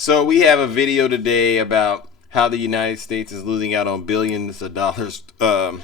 So we have a video today about how the United States is losing out on billions of dollars on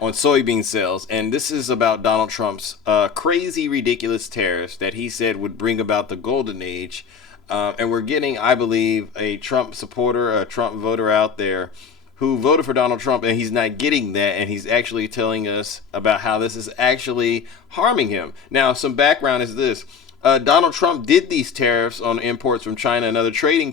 soybean sales. And this is about Donald Trump's crazy, ridiculous tariffs that he said would bring about the golden age. And we're getting, I believe, a Trump supporter, a Trump voter out there who voted for Donald Trump, and he's not getting that, and he's actually telling us about how this is actually harming him. Now, some background is this. Donald Trump did these tariffs on imports from China and other trading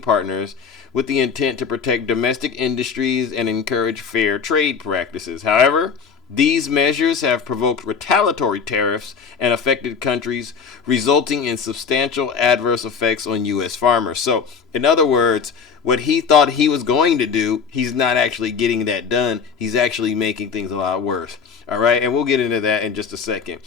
partners with the intent to protect domestic industries and encourage fair trade practices. However, these measures have provoked retaliatory tariffs and affected countries, resulting in substantial adverse effects on U.S. farmers. So, in other words, what he thought he was going to do, he's not actually getting that done. He's actually making things a lot worse. All right, and we'll get into that in just a second.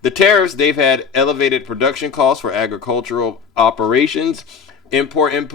The tariffs, they've had elevated production costs for agricultural operations, imported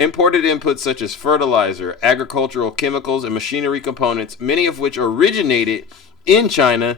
inputs such as fertilizer, agricultural chemicals, and machinery components, many of which originated in China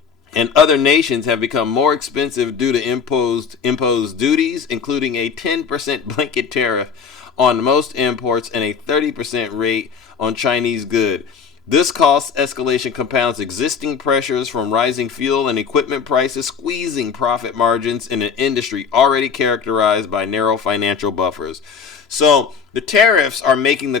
and other nations, have become more expensive due to imposed duties, including a 10% blanket tariff on most imports and a 30% rate on Chinese goods. This cost escalation compounds existing pressures from rising fuel and equipment prices, squeezing profit margins in an industry already characterized by narrow financial buffers. So the tariffs are making the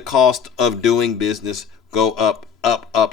cost of doing business go up,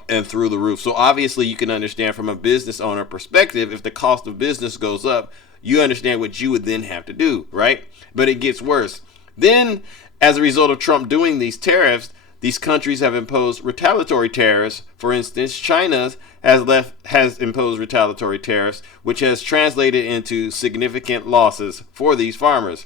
and through the roof. So obviously you can understand from a business owner perspective, if the cost of business goes up, you understand what you would then have to do, right? But it gets worse. Then, as a result of Trump doing these tariffs, these countries have imposed retaliatory tariffs. For instance, China has imposed retaliatory tariffs, which has translated into significant losses for these farmers.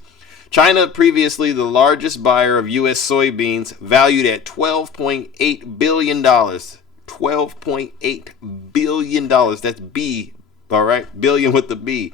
China, previously the largest buyer of U.S. soybeans, valued at $12.8 billion. $12.8 billion. That's B, all right? Billion with the B.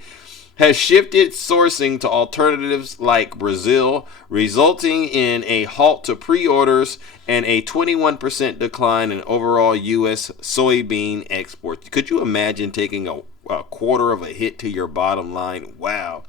Has shifted sourcing to alternatives like Brazil, resulting in a halt to pre-orders and a 21% decline in overall U.S. soybean exports. Could you imagine taking a quarter of a hit to your bottom line? Wow.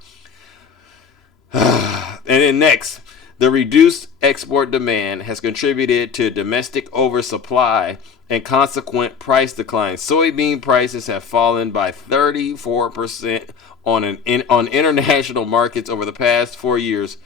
And then next, the reduced export demand has contributed to domestic oversupply and consequent price declines. Soybean prices have fallen by 34% on international markets over the past 4 years,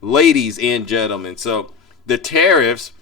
ladies and gentlemen. So the tariffs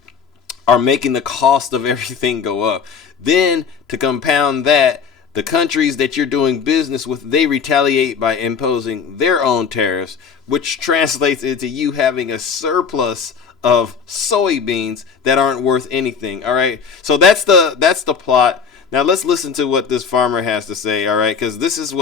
are making the cost of everything go up. Then, to compound that, the countries that you're doing business with, they retaliate by imposing their own tariffs, which translates into you having a surplus of soybeans that aren't worth anything. All right. So that's the plot. Now let's listen to what this farmer has to say. All right, because this is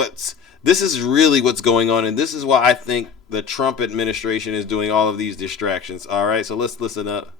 really what's going on, and this is why I think the Trump administration is doing all of these distractions. All right. So let's listen up.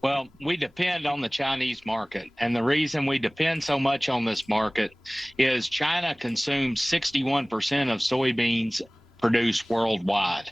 Well, we depend on the Chinese market. And the reason we depend so much on this market is China consumes 61% of soybeans produced worldwide.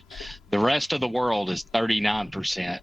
The rest of the world is 39%.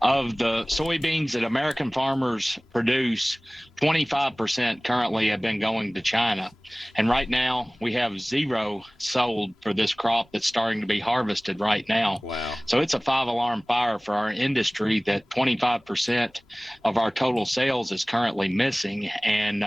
Of the soybeans that American farmers produce, 25% currently have been going to China. And right now we have zero sold for this crop that's starting to be harvested right now. Wow. So it's a 5-alarm fire for our industry that 25% of our total sales is currently missing. And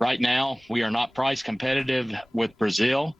right now we are not price competitive with Brazil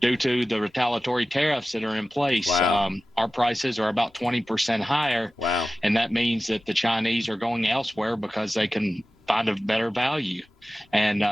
due to the retaliatory tariffs that are in place. Wow. Our prices are about 20% higher. Wow. And that means that the Chinese are going elsewhere because they can find a better value. And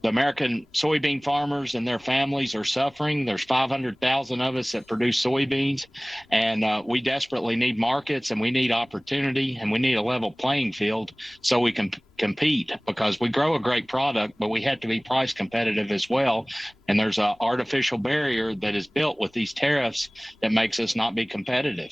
the American soybean farmers and their families are suffering. There's 500,000 of us that produce soybeans, and we desperately need markets, and we need opportunity, and we need a level playing field so we can compete, because we grow a great product, but we have to be price competitive as well. And there's an artificial barrier that is built with these tariffs that makes us not be competitive.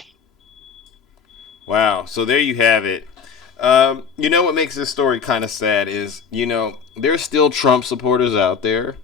Wow. So there you have it. You know what makes this story kind of sad is, there's still Trump supporters out there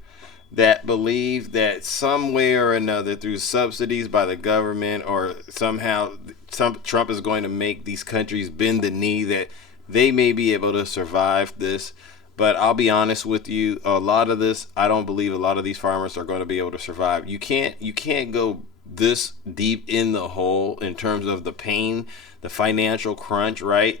that believe that some way or another, through subsidies by the government or somehow, Trump is going to make these countries bend the knee, that they may be able to survive this. But I'll be honest with you, a lot of this, I don't believe a lot of these farmers are going to be able to survive. You can't go this deep in the hole in terms of the pain, the financial crunch, right?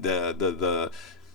The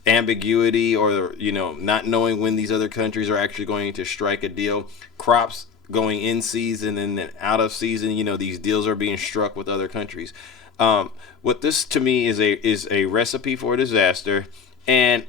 ambiguity, or not knowing when these other countries are actually going to strike a deal, crops going in season and then out of season. These deals are being struck with other countries. What this to me is a recipe for disaster. And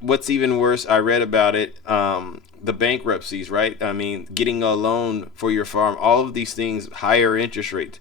what's even worse, I read about it, the bankruptcies, right? I mean, getting a loan for your farm, all of these things, higher interest rates.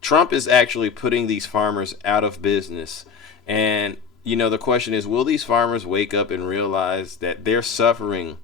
Trump is actually putting these farmers out of business. And the question is, will these farmers wake up and realize that they're suffering,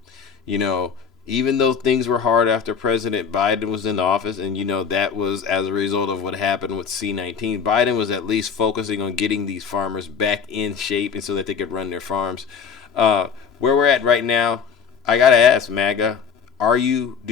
even though things were hard after President Biden was in the office, and that was as a result of what happened with C-19. Biden was at least focusing on getting these farmers back in shape and so that they could run their farms. Where we're at right now, I gotta ask, MAGA, do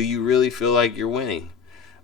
you really feel like you're winning?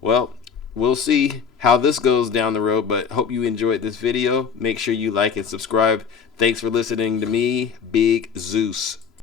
Well, we'll see how this goes down the road, but hope you enjoyed this video. Make sure you like and subscribe. Thanks for listening to me, Big Zeus.